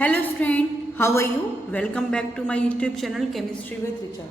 Hello student, how are you? Welcome back to my YouTube channel Chemistry with Richa.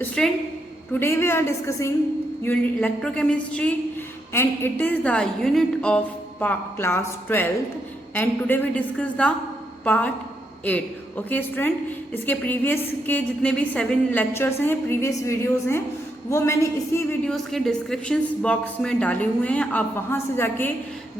Student, today we are discussing unit electrochemistry and it is the unit of class 12th and today we discuss the part 8. Okay student, इसके previous के जितने भी 7 lectures हैं, previous videos हैं, वो मैंने इसी videos के डिस्क्रिप्शन बॉक्स में डाले हुए हैं। आप वहां से जाके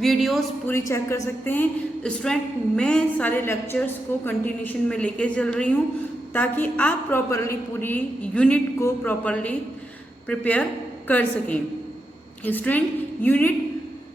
वीडियोस पूरी चेक कर सकते हैं। स्टूडेंट, मैं सारे लेक्चर्स को कंटिन्यूशन में लेके चल रही हूं ताकि आप प्रॉपरली पूरी यूनिट को प्रॉपरली प्रिपेयर कर सकें। स्टूडेंट, यूनिट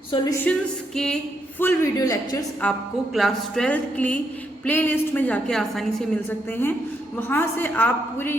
सॉल्यूशंस के फुल वीडियो लेक्चर्स आपको क्लास 12 की प्लेलिस्ट में जाके आसानी से मिल सकते हैं। वहाँ से आप पूरी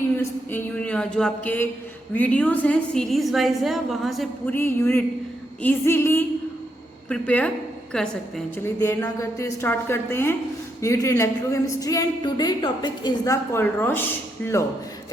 जो आपके वीडियोस हैं सीरीज वाइज है, वहाँ से पूरी यूनिट इजीली प्रिपेयर कर सकते हैं। चलिए देर ना करते स्टार्ट करते हैं unit electrochemistry and today topic is the Kohlrausch law.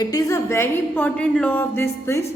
It is a very important law of this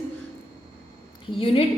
unit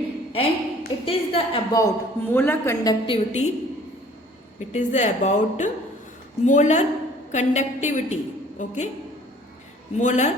and it is the about molar conductivity. It is the about molar conductivity. Okay, molar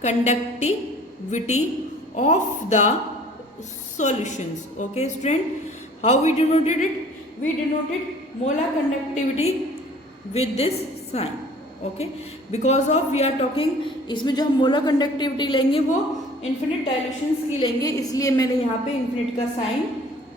conductivity of the solutions. Okay student, how we denoted it? We denoted molar conductivity with this sign. Okay, because of we are talking, इसमें जो हम molar conductivity लेंगे वो infinite डायल्यूशंस की लेंगे, इसलिए मैंने यहाँ पे इन्फिनिट का साइन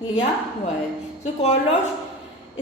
लिया हुआ है। So Kohlrausch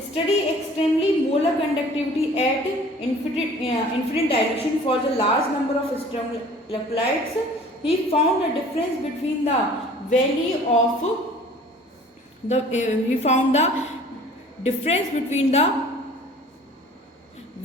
study extremely molar conductivity at infinite dilution for the large number of strong electrolytes. He found the difference between the value of he found the difference between the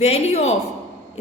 value of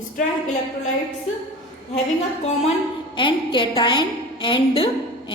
strong electrolytes having a common and cation and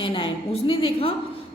anion। उसने देखा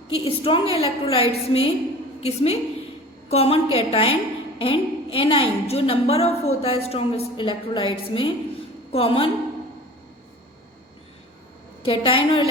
कि strong electrolytes में किसमें common cation and A9, जो number of होता है strong electrolytes में common cation और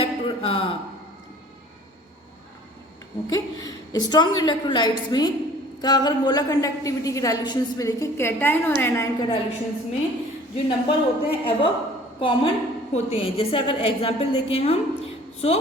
स्ट्रॉन्ग इलेक्ट्रोलाइट्स में का अगर मोलर कंडक्टिविटी के डायल्यूशंस में देखें, कैटायन और एनायन के डायल्यूशंस में जो नंबर होते हैं एबव कॉमन होते हैं। जैसे अगर एग्जांपल देखें हम, सो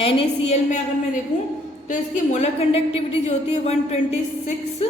NaCl में अगर मैं देखूं तो इसकी मोलर कंडक्टिविटी जो होती है 126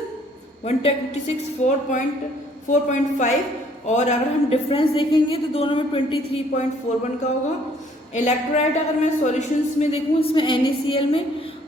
4.5, और अगर हम डिफरेंस देखेंगे तो दोनों में 23.41 का होगा। इलेक्ट्रोलाइट अगर मैं सॉल्यूशंस में देखूं इसमें NaCl में,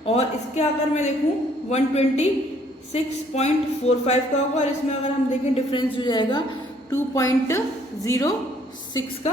और इसके अगर मैं देखूं 126.45 का होगा, और इसमें अगर हम देखें डिफरेंस हो जाएगा 2.06 का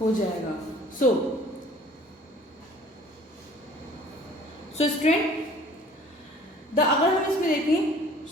हो जाएगा। सो स्टूडेंट, अगर हम इसमें देखें,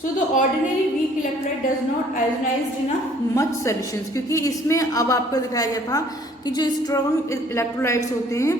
so the ordinary weak electrolyte does not ionised in a much solutions, क्योंकि इसमें अब आपको दिखाया गया था कि जो स्ट्रॉन्ग इलेक्ट्रोलाइट्स होते हैं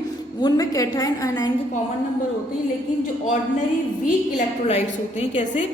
उनमें कैटायन आयनाइन के कॉमन नंबर होते हैं, लेकिन जो ऑर्डिनरी वीक इलेक्ट्रोलाइट्स होते हैं, कैसे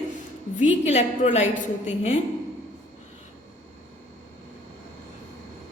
वीक इलेक्ट्रोलाइट्स होते हैं,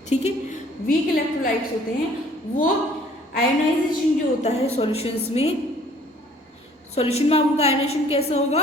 ठीक है, वीक इलेक्ट्रोलाइट्स होते हैं, वो आयोनाइजेशन जो होता है सॉल्यूशंस में उनका आयोनाइजेशन कैसे होगा,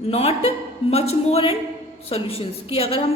not much more and solutions, कि अगर हम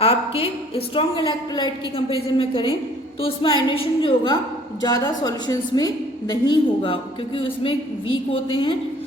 आपके स्ट्रॉन्ग इलेक्ट्रोलाइट की कंपैरिजन में करें तो उसमें आयोनाइजेशन जो होगा ज़्यादा सॉल्यूशंस में नहीं होगा, क्योंकि उसमें वीक होते हैं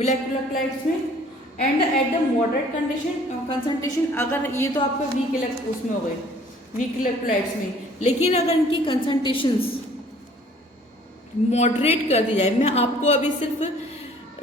इलेक्ट्रोलाइट्स में। And eight the moderate concentration, अगर ये तो आपका वीक उसमें हो गए वीक इलेक्ट्रोलाइट्स में, लेकिन अगर इनकी कंसंट्रेशंस मॉडरेट कर दी जाए, मैं आपको अभी सिर्फ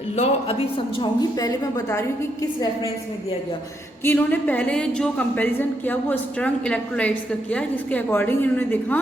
लॉ अभी समझाऊंगी, पहले मैं बता रही हूँ कि किस रेफरेंस में दिया गया, कि इन्होंने पहले जो कंपैरिजन किया वो स्ट्रॉन्ग इलेक्ट्रोलाइट्स का किया, जिसके अकॉर्डिंग इन्होंने देखा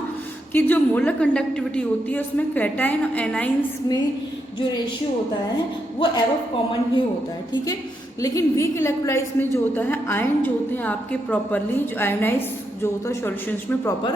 कि जो मोलर कंडक्टिविटी होती है उसमें कैटायन और एनाइंस में जो रेशियो होता है वो एबव कॉमन ही होता है, ठीक है। लेकिन वीक इलेक्ट्रोलाइट्स में जो होता है आयन जो होते हैं आपके प्रॉपरली जो आयोनाइज जो होता है सॉल्यूशंस में प्रॉपर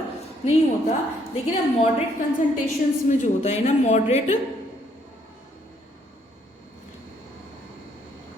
नहीं होता, लेकिन मॉडरेट कंसंट्रेशंस में जो होता है ना, moderate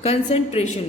concentration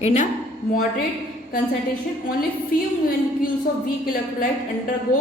in a moderate concentration only few molecules of weak electrolyte undergo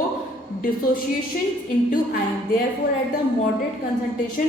dissociation into ion, therefore at the moderate concentration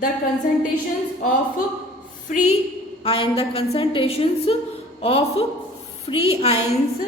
the concentrations of free ion, the concentrations of free ions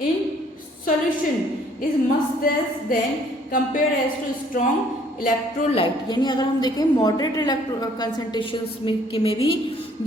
in solution is much less than compared as to strong electrolyte. यानी अगर हम देखें moderate electro concentrations में भी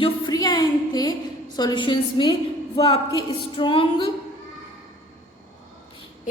जो free ion थे solutions में वो आपके स्ट्रॉन्ग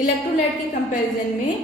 इलेक्ट्रोलाइट के कंपैरिजन में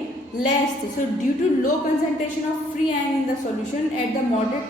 लेस थे. So due to low concentration of free ion in the solution at the moderate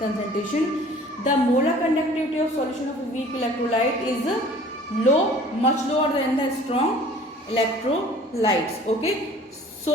concentration the molar conductivity of solution of weak electrolyte is low, much lower than the strong electrolytes. Okay, so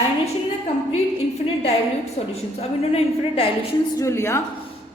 ionisation in a complete infinite dilute solutions. अब इन्होंने infinite dilutions जो लिया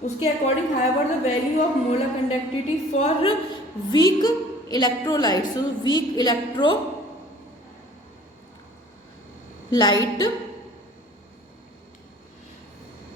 उसके according however the value of molar conductivity for weak electrolytes. So weak electrolyte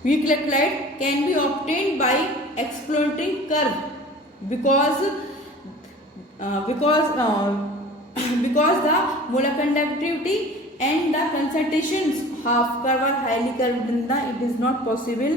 can be obtained by exploring curve because the molar conductivity and the concentrations half curve are highly curved in the it is not possible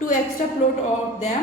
to extrapolate of them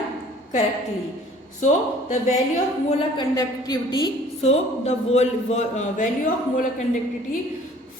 correctly. So the value of molar conductivity, value of molar conductivity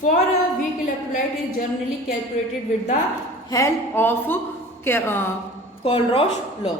for a weak electrolyte is generally calculated with the help of Kohlrausch law.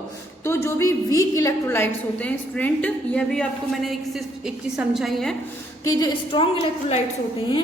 तो जो भी weak electrolytes होते हैं student, यह भी आपको मैंने एक चीज़ समझाई है कि जो स्ट्रॉन्ग इलेक्ट्रोलाइट्स होते हैं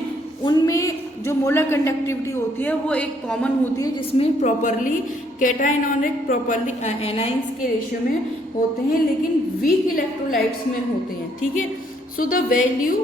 उनमें जो मोलर कंडक्टिविटी होती है वो एक कॉमन होती है जिसमें प्रॉपरली कैटायन और एक प्रॉपरली एनाइंस के रेशियो में होते हैं, लेकिन वीक इलेक्ट्रोलाइट्स में होते हैं. ठीक है. So the value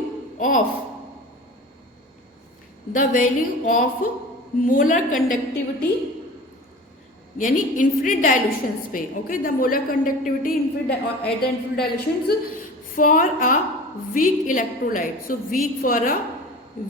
of molar conductivity यानी इन्फिनिट डाइल्यूशंस पे. Okay, the molar conductivity at the infinite dilutions for a weak electrolyte. So weak for a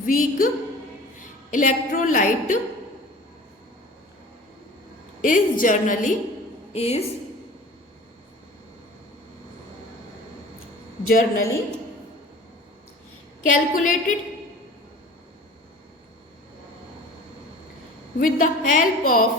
weak electrolyte is generally calculated with the help of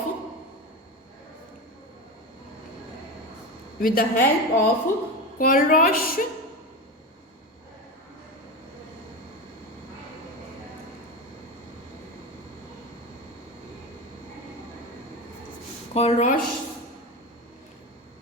Kohlrausch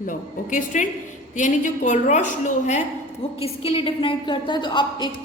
law. Okay student, यानी जो Kohlrausch law है वो किसके लिए define करता है, तो आप एक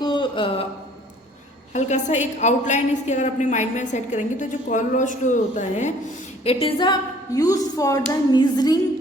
हल्का सा एक आउटलाइन इसकी अगर अपने माइंड में सेट करेंगे तो जो कोलरॉश लॉ होता है it is a use for the measuring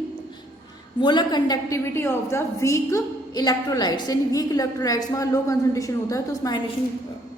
molar conductivity of the weak electrolytes. यानी वीक इलेक्ट्रोलाइट्स में लो कंसंट्रेशन होता है तो उसमें आयनेशन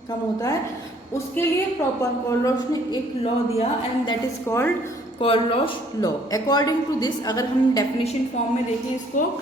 कम होता है, उसके लिए प्रॉपर कोलरॉश ने एक लॉ दिया and that is called Kohlrausch law. According to this अगर हम डेफिनेशन फॉर्म में देखें इसको,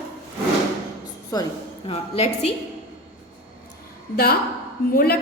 let's see the molar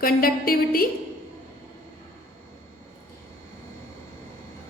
conductivity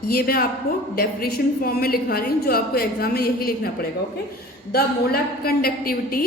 ये मैं आपको डेफिनेशन फॉर्म में लिखा रही हूँ, जो आपको एग्जाम में यही लिखना पड़ेगा. Okay, the molar conductivity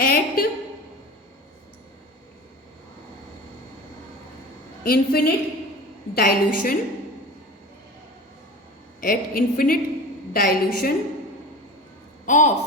eight infinite dilution of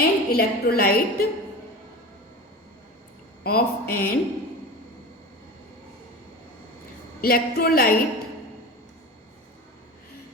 an electrolyte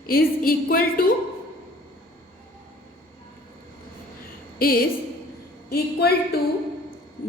is equal to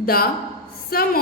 the sum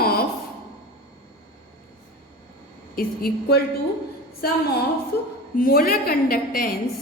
of molar conductance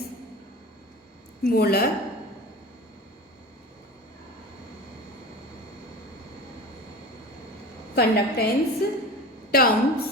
terms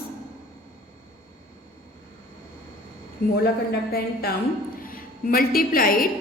multiplied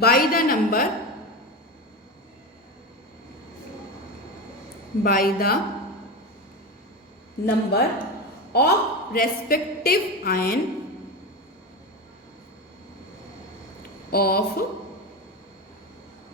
by the number of respective ion of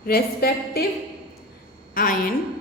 respective ion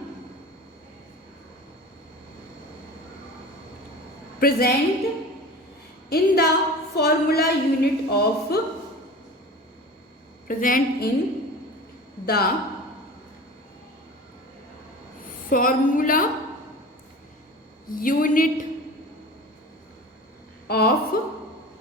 present in the formula unit of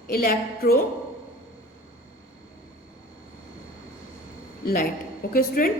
electrolyte. Okay student,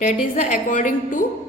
that is the according to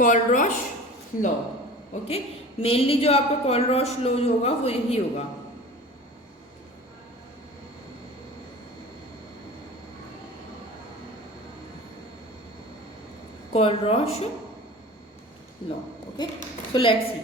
Kohlrausch law. Okay, mainly जो आपका Kohlrausch law जो होगा वो यही होगा. Kohlrausch law. Okay, so let's see.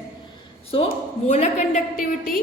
So molar conductivity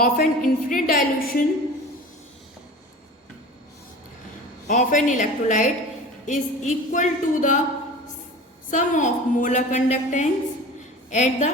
of an infinite dilution of an electrolyte is equal to the sum of molar conductance at the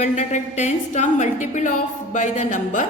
conductance term multiple of by the number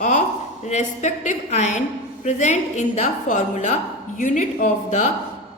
of respective ion present in the formula unit of the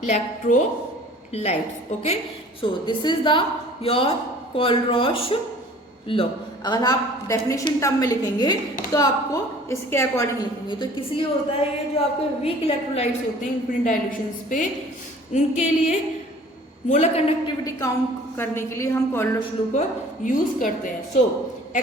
electrolytes. Okay, so this is the your Kohlrausch law. अगर आप definition term में लिखेंगे तो आपको इसके according लिखेंगे. तो किसी होता है ये जो आपके वीक इलेक्ट्रोलाइट्स होते हैं इन्फिनिट डाइल्यूशंस पे, उनके लिए मोलर कंडक्टिविटी काउंट करने के लिए हम कोलरॉश लॉ को यूज करते हैं. So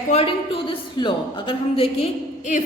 according to this law अगर हम देखें, if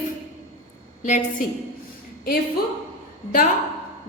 let's see, if the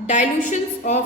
dilutions of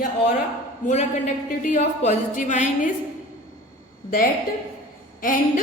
या और molar conductivity of positive ion is that and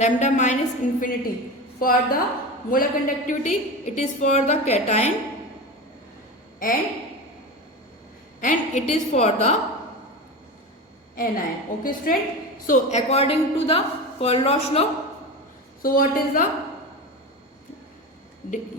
lambda minus infinity. For the molar conductivity it is for the cation and it is for the anion. Okay student, so according to the Kohlrausch law, so what is the,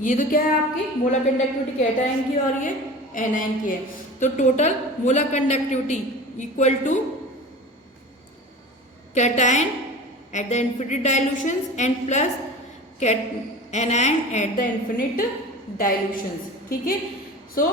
ये तो क्या है आपकी molar conductivity cation की और ये anion की है. तो total molar conductivity equal to cation at the infinite dilutions and plus anion at the infinite dilutions. ठीक है, so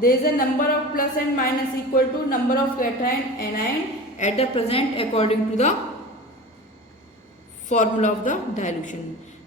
there is a number of plus and minus equal to number of cation anion at the present according to the formula of the dilution.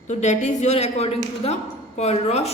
So that is your according to the Kohlrausch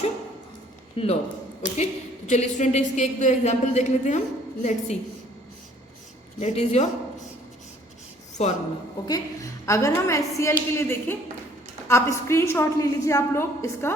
law. Okay, तो चलिए student इसके एक दो example देख लेते हैं हम. Let's see, that is your formula. Okay, अगर हम HCl के लिए देखें, आप स्क्रीनशॉट ले लीजिए आप लोग इसका.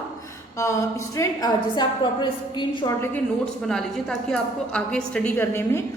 स्टूडेंट जैसे आप प्रॉपर स्क्रीनशॉट लेके नोट्स बना लीजिए ताकि आपको आगे स्टडी करने में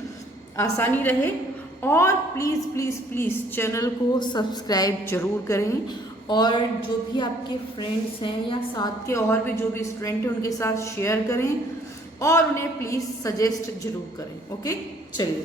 आसानी रहे. और प्लीज़ प्लीज़ प्लीज़ चैनल को सब्सक्राइब जरूर करें और जो भी आपके फ्रेंड्स हैं या साथ के और भी जो भी स्टूडेंट हैं उनके साथ शेयर करें और उन्हें प्लीज़ सजेस्ट जरूर करें. ओके, चलिए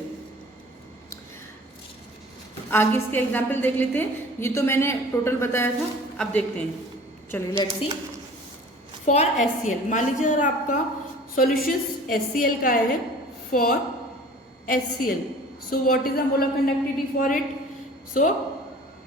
आगे इसके एग्जाम्पल देख लेते हैं. ये तो मैंने टोटल बताया था, अब देखते हैं. चलिए लेट्स सी. फॉर HCl, मान लीजिए अगर आपका सॉल्यूशन HCl का है, for HCl, so what is the molar conductivity for it. So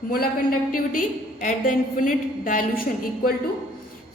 molar conductivity at the infinite dilution equal to,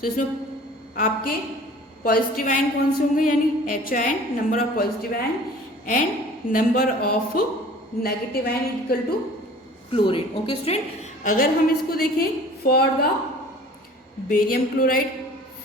so इसमें आपके पॉजिटिव आयन कौन से होंगे, यानी H ion, number of positive ion and number of negative ion equal to chlorine. Okay student, अगर हम इसको देखें for the barium chloride,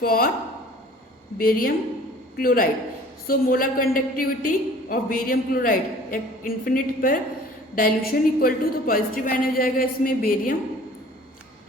for barium chloride, so molar conductivity of barium chloride at infinite पर dilution equal to, तो positive ion हो जाएगा इसमें barium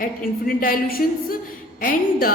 at infinite dilutions and the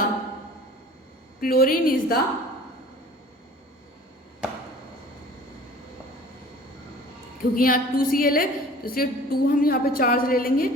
chlorine is the, क्योंकि यहाँ 2Cl है तो इसलिए 2 हम यहाँ पे चार्ज ले लेंगे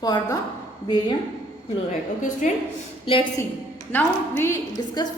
for the barium chloride. Okay student, let's see. Now we discuss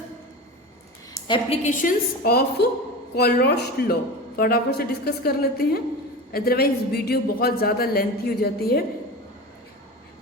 applications of Kohlrausch law. फटाफट से डिस्कस कर लेते हैं, अदरवाइज वीडियो बहुत ज़्यादा लेंथी हो जाती है.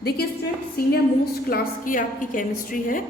देखिए स्टूडेंट, सीनियर मोस्ट क्लास की आपकी केमिस्ट्री है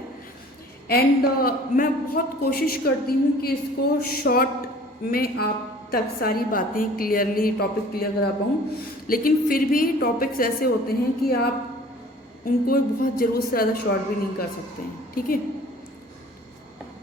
एंड मैं बहुत कोशिश करती हूँ कि इसको शॉर्ट में आप तक सारी बातें क्लियरली टॉपिक क्लियर करा पाऊँ, लेकिन फिर भी टॉपिक्स ऐसे होते हैं कि आप उनको बहुत ज़रूरत से ज़्यादा शॉर्ट भी नहीं कर सकते हैं, ठीक है।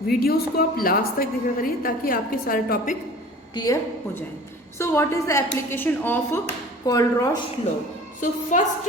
वीडियोस को आप लास्ट तक देखा करिए ताकि आपके सारे टॉपिक क्लियर हो जाएं। So what is the application of Kohlrausch law? So first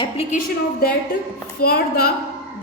application of that for the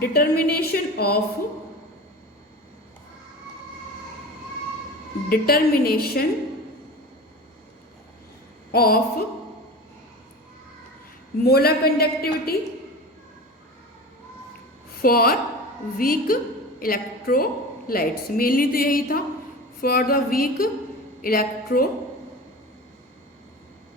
determination of molar conductivity for weak electrolytes, mainly तो यही था, for the weak electrolyte.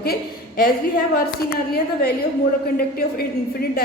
Okay, as we have seen earlier, the value of molar conductivity of infinite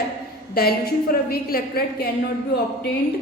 dilution for a weak electrolyte cannot be obtained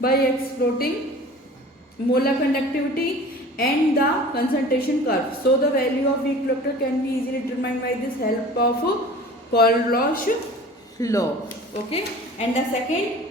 by exploiting molar conductivity and the concentration curve. So the value of weak electrolyte can be easily determined by this help of Kohlrausch law. Okay, and the second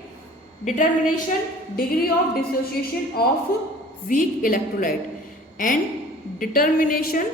determination, degree of dissociation of weak electrolyte, and determination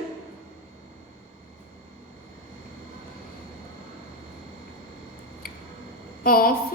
of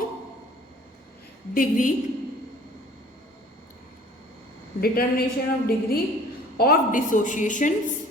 degree of dissociations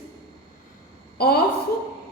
of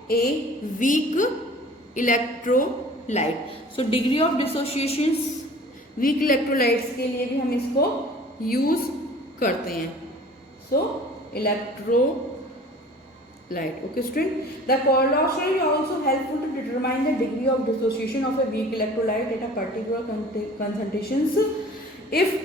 a weak electrolyte. So degree of dissociations weak electrolytes के लिए भी हम इसको use करते हैं. So electrolyte. Okay student, the Kohlrausch law is also helpful to determine the degree of dissociation of a weak electrolyte at a particular concentrations. If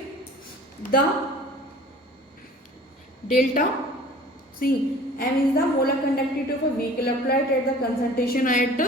the delta C m is the molar conductivity of a weak electrolyte at the concentration at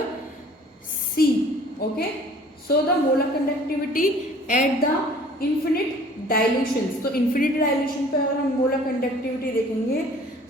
C. Okay, so the molar conductivity at the infinite dilutions, तो infinite dilution पे अगर हम molar conductivity देखेंगे,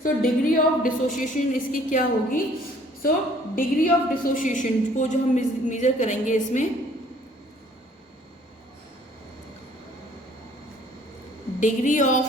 so degree of dissociation इसकी क्या होगी? So degree of dissociation को जो हम measure करेंगे, इसमें degree of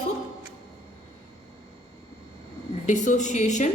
डिसोशिएशन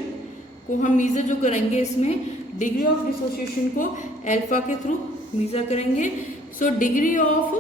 को हम मीजर जो करेंगे, इसमें डिग्री ऑफ डिसोशिएशन को अल्फा के थ्रू मीजर करेंगे. So degree of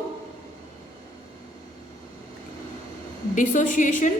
dissociation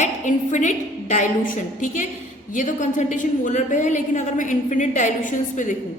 at infinite dilution. ठीक है, ये तो कंसंट्रेशन मोलर पे है, लेकिन अगर मैं इन्फिनिट डाइल्यूशंस पे देखूं,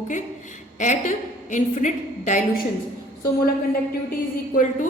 okay, at infinite dilutions, so molar conductivity is equal to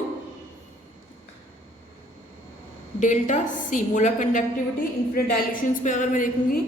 delta C, molar conductivity infinite dilutions पे अगर मैं देखूंगी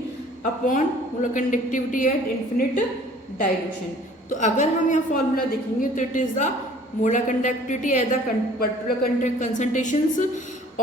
upon molar conductivity at infinite dilution. तो अगर हम यहाँ फॉर्मूला देखेंगे तो it is the molar conductivity at the particular concentrations,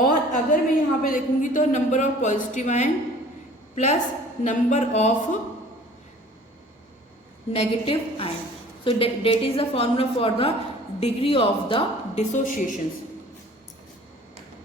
और अगर मैं यहाँ पे देखूंगी तो number of positive ion plus number of negative ion. So that is the formula for the degree of the dissociations.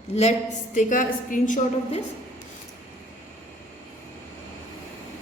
Let's take a screenshot of this.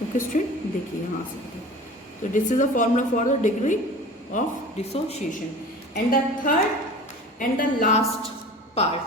Okay student, देखिए यहाँ से. So this is the formula for the degree of dissociation. And the third and the last part,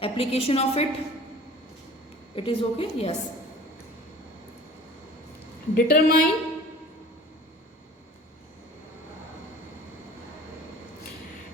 application of it. It is okay? Yes. Determine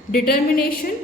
determination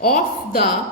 of the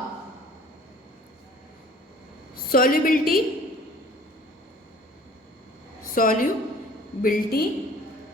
solubility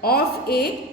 of a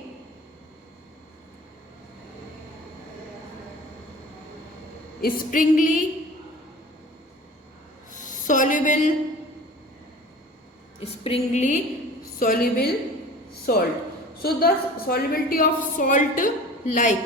springly soluble salt. So the solubility of salt, like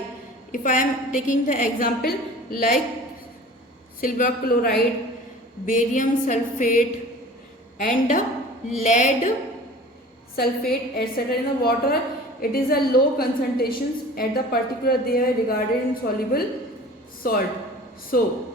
if I am taking the example like silver chloride, barium sulfate and lead sulfate etc. in the water, it is a low concentrations at the particular they are regarded insoluble salt. So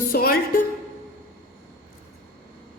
salt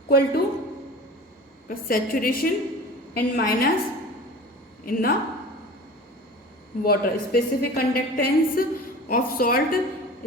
equal to saturation and minus in the water. Specific conductance of salt,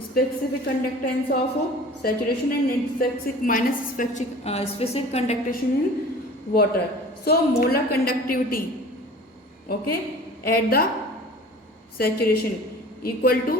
specific conductance of saturation, and specific conductation in water. So molar conductivity, okay, at the saturation equal to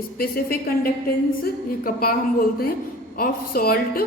specific conductance, ये कपा हम बोलते हैं, of salt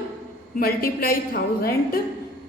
multiply 1000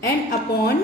and upon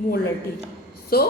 molarity. So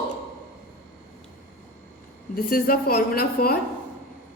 this is the formula for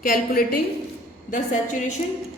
calculating the saturation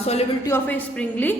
solubility of a springly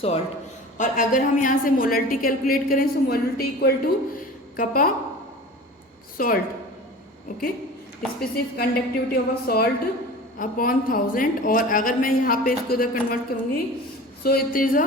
salt. और अगर हम यहाँ से molarity calculate करें तो molarity equal to kappa salt, okay, specific conductivity of a salt upon 1000. और अगर मैं यहाँ पे इसको इधर कन्वर्ट करूँगी, so it is a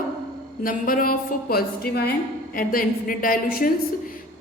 number of positive ion eight the infinite dilutions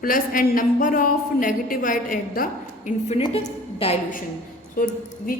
plus and number of negative ion eight the infinite dilution. So we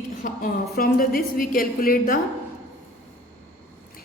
from this we calculate the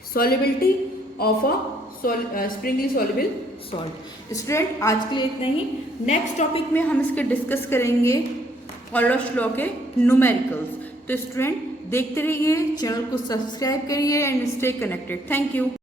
solubility of a springly soluble salt. Student आज के लिए इतना ही. Next topic में हम इसके discuss करेंगे orders law के numericals. तो स्टूडेंट देखते रहिए, चैनल को सब्सक्राइब करिए and stay connected. Thank you.